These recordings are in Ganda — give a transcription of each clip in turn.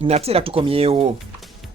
Natera tukomyewo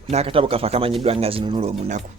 n'akatabo kafa kamanyiddwa nga Zinunula omunaku.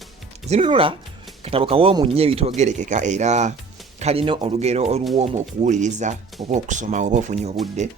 Zinunula katabo kawoomu nnyo ebitogerekeka era kalina olugero oluwoomu okuwuliriza oba okusoma oba ofunye obudde,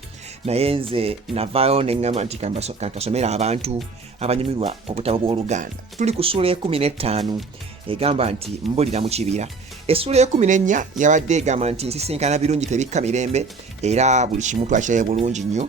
naye nze navaayo ne ŋŋamba nti kankasomera abantu abanyumirwa obutabo bw'Oluganda. Tuli ku ssula 15 egamba nti mbulira mu kibira. Essula 14 yabadde egamba nti nsisinkana birungi tebikka mirembe era buli kimu twakirayo bulungi nnyo.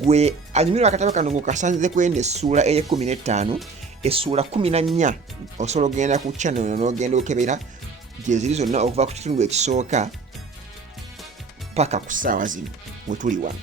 Gwe anyumirwa akatabo kano ng'okasanze kwenda essula 15, essula 14 osobola okugenda ku channel n'ogenda okebera gye ziri zonna okuva ku kitundu ekisooka paka ku ssaawa zino we tuli wano.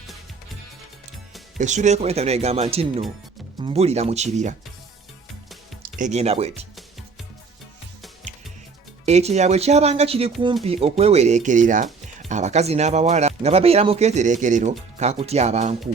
Essula 15 egamba nti nno mbulira mu kibira egenda bweti. Ekyeyabwe kyabanga kiri kumpi okwewereekerera, abakazi n'abawala nga babeera mu keetereekerero kakutyaba nku,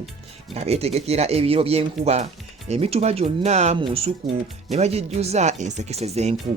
nga beetegekera ebiro by'enkuba, emituba gyonna mu nsuku ne bagijjuza ensekese z'enku.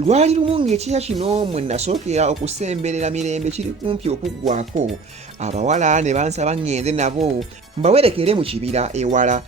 Lwali lumu ng'ekyeya kino mwe nasookera okusemberera mirembe kiri kumpi okuggwako, abawala ne bansaba ŋŋende nabo mbawerekere mu kibira ewala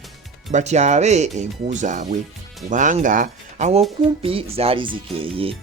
batyabe enku zaabwe, kubanga awo okumpi zaali zikeeye.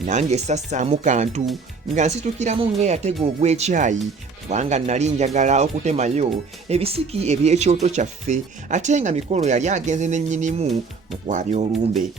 Nange sassaamu kantu nga nsitukiramu ng'eyatega ogw'ekyayi, kubanga nali njagala okutemayo ebisiki eby'ekyoto kyaffe ate nga mikolo yali agenze n'ennyinimu mu kwabya olumbe.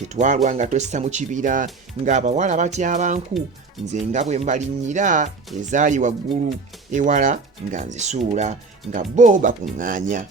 Tetwalwa nga twessa mu kibira ng'abawala batyaba nku, nze nga bwe mbalinnyira ezaali waggulu ewala nga nzisuula nga bo bakuŋŋaanya.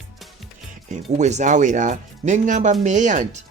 Enku bwe zaawera ne ŋŋamba mmeeya nti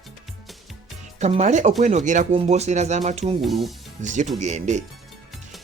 kammale okwenogera ku mboosera z'amatungulu nzije tugende.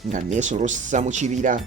Nga neesolossa mu kibira.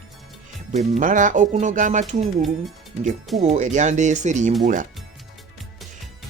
Bwe mmala okunoga amatungulu ng'ekkubo eryandeese limbula.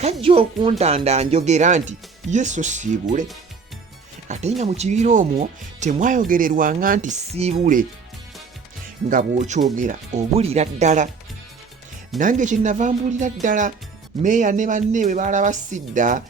Kajja okuntanda njogera nti Yesu siibule. Ate nga mu kibira omwo temwayogererwanga nti siibule. Nga bw'okyogera obulira ddala. Nange kye nava mbulira ddala, meeya ne banne bwe baalaba sidda,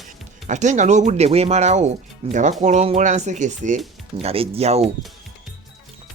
ate nga n'obudde bwemalawo nga bakolongola nsekese nga bejjawo.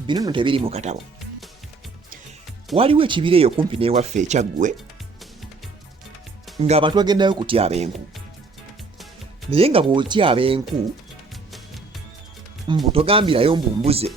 Bino nno tebiri mu katabo. Waliwo ekibira eyo kumpi n'ewaffe ekyaggwe ng'abantu bagendayo kutyaba enku. Naye nga bw'otyaba enku mbu togambirayo mbu mbuze,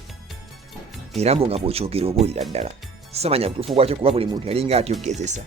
era mbu nga bw'okyogera obuulira ddala. Samanya butuufu bwakyo kuba buli muntu yalinga atyogezesa.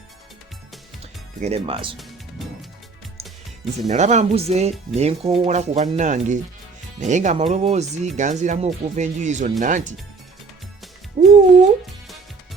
Tugende mu maaso. Nze nalaba mbuze ne nkoowoola ku bannange, naye ng'amaloboozi ganziramu okuva enjuyi zonna nti wuuu,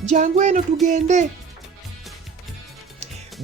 jangu eno tugende.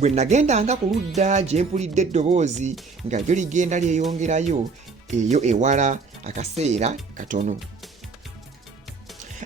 Bwe nagendanga ku ludda gye mpulidde eddoboozi nga lyo ligenda lyeyongerayo eyo ewala akaseera katono.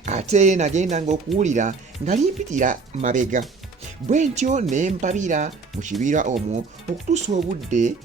Ate nagendanga okuwulira nga limpitira mabega. Bwe ntyo ne mpabira mu kibira omwo okutuusa obudde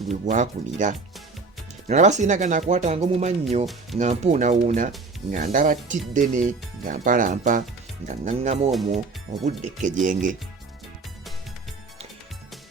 lwe bwakunira. Nalaba sirina akwatanga mu mannyo nga mpuunawuuna, nga ndaba tiddene nga mpalampa, nga ŋŋaŋŋama omwo obudde kkejenge.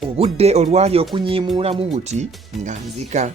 Obudde olwali okunyiimuulamu buti nga nzika,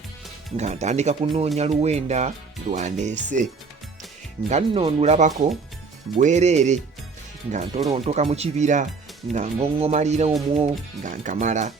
nga ntandika kunoonya luwenda lwandeese. Nga nno ndulabako bwereere, nga ntolontoka mu kibira, nga ngoŋŋomalira omwo nga nkamala.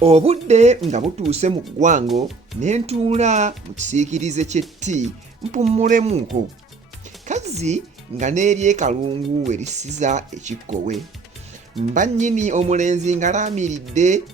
Obudde nga butuuse mu ggwango ne ntuula mu kisiikirize ky'etti mpummulemu. Kazzi nga n'eri ekalungu we lisiza ekikkowe. Mba nnyini omulenzi nga laamiridde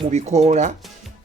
mu bikoola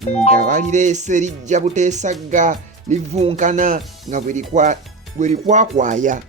nga balireese lijja buteesagga livunkana nga bwe likwakwaya.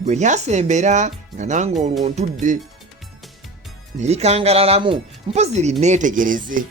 Bwe lyasembera nga nange olwo ntudde ne likangalalamu mpozi linneetegereze.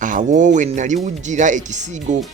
Awo we naliwujjira ekisiigo.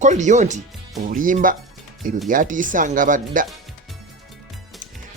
Ko lyo nti olimba ebyo byatiisanga badda.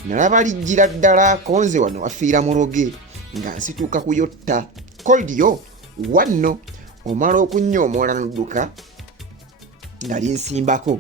Nalaba lijjira ddala konze wano wafiira muloge nga nsituuka kuyotta. Ko lyo wanno omala okunyoomoola n'odduka nga linsimbako.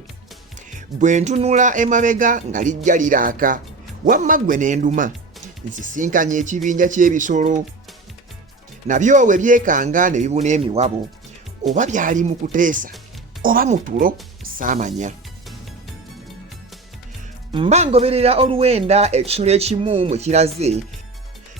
Bwe ntunula emabega nga lijja liraaka, wamma ggwe n'enduma. Nsisinkanye ekibinja ky'ebisolo. Nabyo we byekanga ne bibuna emiwabo, oba byali mu kuteesa oba mu tulo saamanya. Mba ngoberera oluwenda ekisolo ekimu mwe kiraze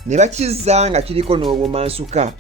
ne bakizza nga kiriko n'obumansuka.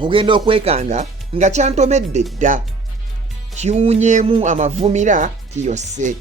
Ogenda okwekanga nga kyantomedde dda, kiwunyeemu amavumira kiyose.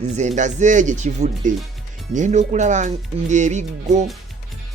Nze ndaze gye kivudde, ngenda okulaba ng'ebiggo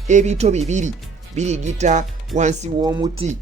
ebito bibiri birigita wansi w'omuti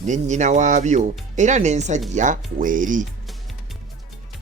ne nnyina waabyo era n'ensajja weeri.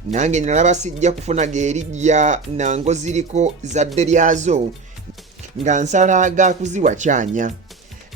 Nange nalaba sijja kufuna geerijja nango ziriko zadde lyazo nga nsala ga kuziwakyanya.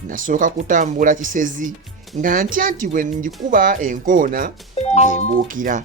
Nasooka kutambula kisezi nga ntya nti bwe ngikuba enkoona ng'embuukira.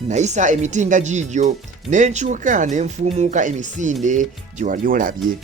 Nayisa emiti nga giigyo ne nkyuka ne nfuumuuka emisinde gye wali olabye.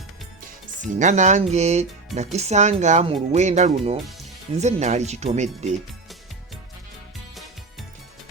Singa nange nakisanga mu luwenda luno nze naali kitomedde.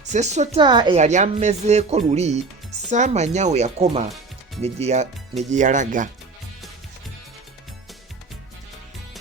Sesota eyali ammezeeko luli saamanya we yakoma ne gye yalaga.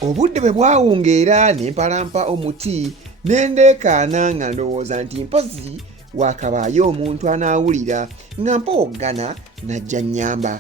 Obudde bwe bwawungeera ne mpalampa omuti ne ndeekaana nga ndowooza nti mpozi waakabaayo omuntu anaawulira nga mpowoggana n'ajja nnyamba.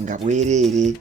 Nga bwereere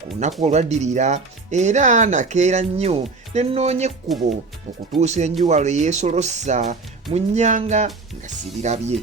ku lunaku olwaddirira era nakeera nnyo ne nnoonya ekkubo okutuusa enjuba lwe yeesolossa mu nnyanga nga sirirabye.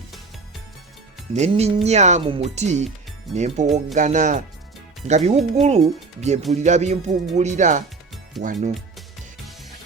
Ne nninnya mu muti ne mpowoggana nga biwuggulu bye mpulira bimpuggulira wano,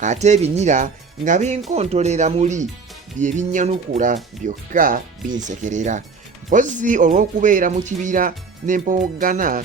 ate ebinyira nga binkontolera muli bye binnyanukula byokka binsekerera. Mpozi olw'okubeera mu kibira ne mpowoggana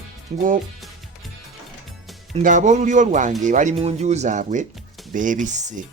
ng'ab'olulyo lwange bali mu nju zaabwe beebisse.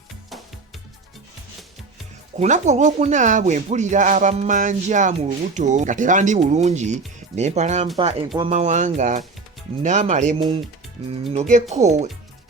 Ku lunaku olwokuna bwe mpulira abammanja mu lubuto nga tebandi bulungi ne mpalampa enkomamawanga n'amalemu nnogeko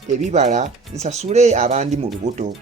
ebibala nsasule abandi mu lubuto.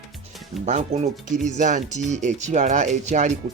Mba nkunukkiriza nti ekibala ekyali ku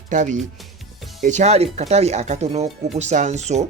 katabi akatono ku busanso,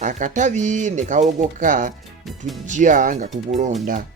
akatabi ne kawogoka ne tujja nga tubulonda.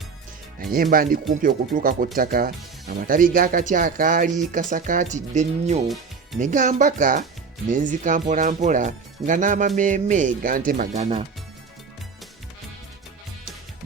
Naye mba ndi kumpi okutuuka ku ttaka, amatabi g'akati akaali kasakaatidde nnyo ne gambaka ne nzika mpolampola nga n'amameeme gantemagana.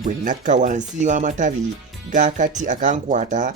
Bwe nakka wansi w'amatabi g'akati akankwata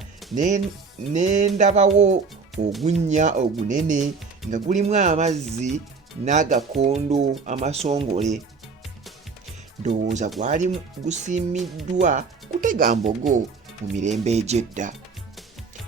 ne ndabawo ogunnya ogunene nga gulimu amazzi n'agakondo amasongole. Ndowooza gwali gusiimiddwa kutega mbogo mu mirembe egy'edda.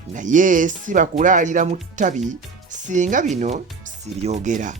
Naye si bakulaalira mu ttabi singa bino sibyogera.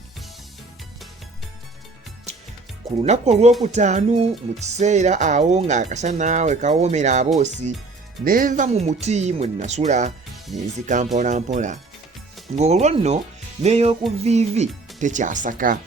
Ku lunaku olwokutaano mu kiseera awo ng'akasana we kawoomera aboosi, ne nva mu muti mwe nasula ne nzika mpolampola. Ng'olwo nno n'ey'okuviivi tekyasaka,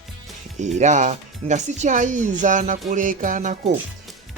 era nga sikyayinza nakuleekaanako,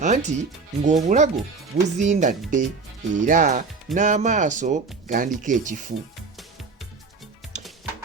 anti ng'obulago buzindadde era n'amaaso gandiko ekifu.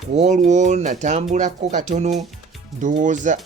Ku olwo natambulako katono ndowooza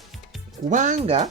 kubanga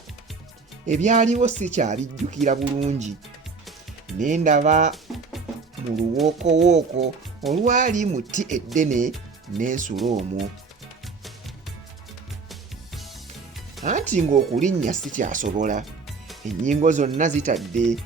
ebyaliwo sikyabijjukira bulungi. Ne ndaba mu luwookowooko olwali mu tti eddene n'ensula omwo. Anti ng'okulinnya sikyasobola, ennyingo zonna zitadde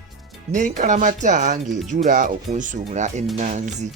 n'enkalamata ng'ejula okunsuula ennanzi.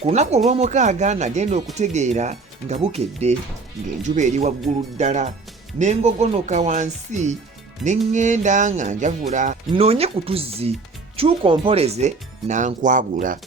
Ku lunaku olw'omukaaga nagenda okutegeera nga bukedde ng'enjuba eri waggulu ddala, ne ngogonoka wansi ne ŋŋenda nga njavula nnoonye ku tuzzi kyukompoleze n'ankwagula.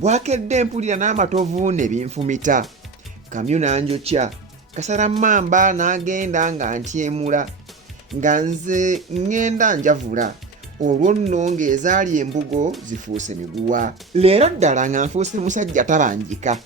Bwakedde mpulira n'amatovu ne binfumita, kamyu n'anjokya, kasalammamba n'agenda nga ntyemula nga nze ŋŋenda njavula. Olwo nno ng'ezaali embugo zifuuse miguwa. Leero ddala nga nfuuse musajja tabanjika.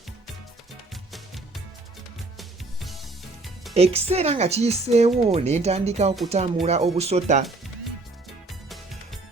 Ekiseera nga kiyiseewo ne ntandika okutambula obusota.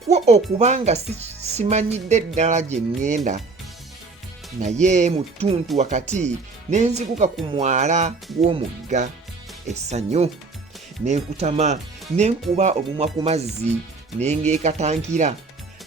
Kwo okuba nga simanyidde ddala gye ŋŋenda, naye mu ttuntu wakati ne nziguka ku mwala gw'omugga. Essanyu ne nkutama ne nkuba obumwa ku mazzi ne ngeekatankira.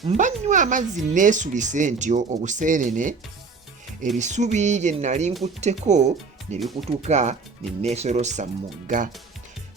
Mba nnywa amazzi neesulise ntyo obuseenene ebisubi bye nnali nkutteko ne bikutuka ne neesolossa mu mugga.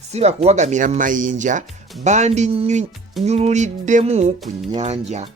Siba kuwagamira mu mayinja, bandinnyululiddemu ku nnyanja.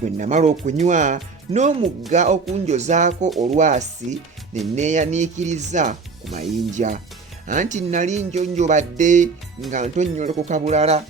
Bwe namala okunywa n'omugga okunjozaako olwasi ne neeyaniikiriza ku mayinja, anti nnali njonjobadde nga ntonnyolekoka bulala.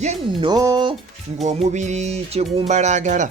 Ye nno ng'omubiri kye gumbalaagala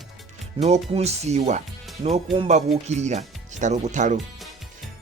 n'okunsiiwa n'okumbabuukirira kitalo butalo.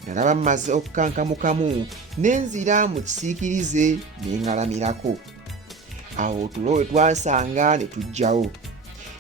Nalaba mmaze okukankamukamu ne nzira mu kisiikirize ne ngalamirako. Awo otulo we twasanga ne tujjawo.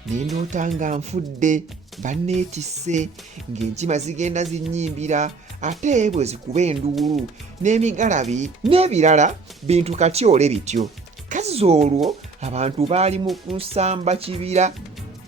Ne ndoota nga nfudde, banneetisse, ng'enkima zigenda zinnyimbira ate bwe zikuba enduulu n'emigalabi n'ebirala bintu katyole bityo. Kazzi olwo abantu baali mu kusamba kibira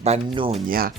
bannoonya.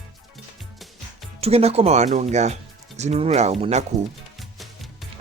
Tugenda kukoma wano nga zinunula omunaku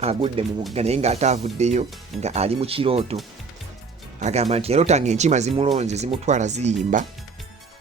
agudde mu mugga naye ng'ate avuddeyo nga ali mu kirooto. Agamba nti yaloota ng'enkima zimulonze zimutwala ziyimba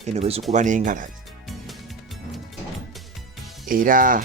eno bwe zikuba n'engalabi. Era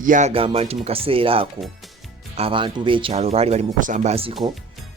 yagamba nti mu kaseera ako abantu b'ekyalo baali bali mu kusamba nsiko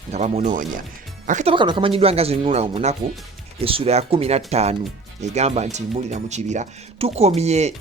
nga bamunoonya. Akatabo kano kamanyiddwa nga zinunula omunaku, essula ya 15 egamba nti mbulira mu kibira. Tukomye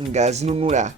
nga zinunula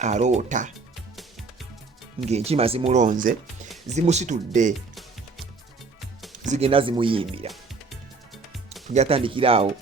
aloota ng'enkima zimulonze zimusitudde zigenda zimuyimbira. Tugatandikira awo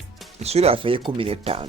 essula yaffe ye 15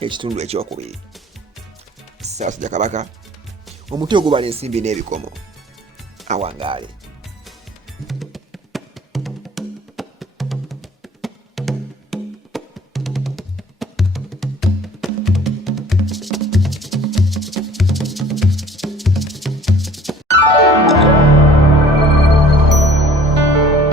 ekitundu ekyokubiri. Ssaabasajja Kabaka, omuti ogubala ensimbi n'ebikomo, awangaale.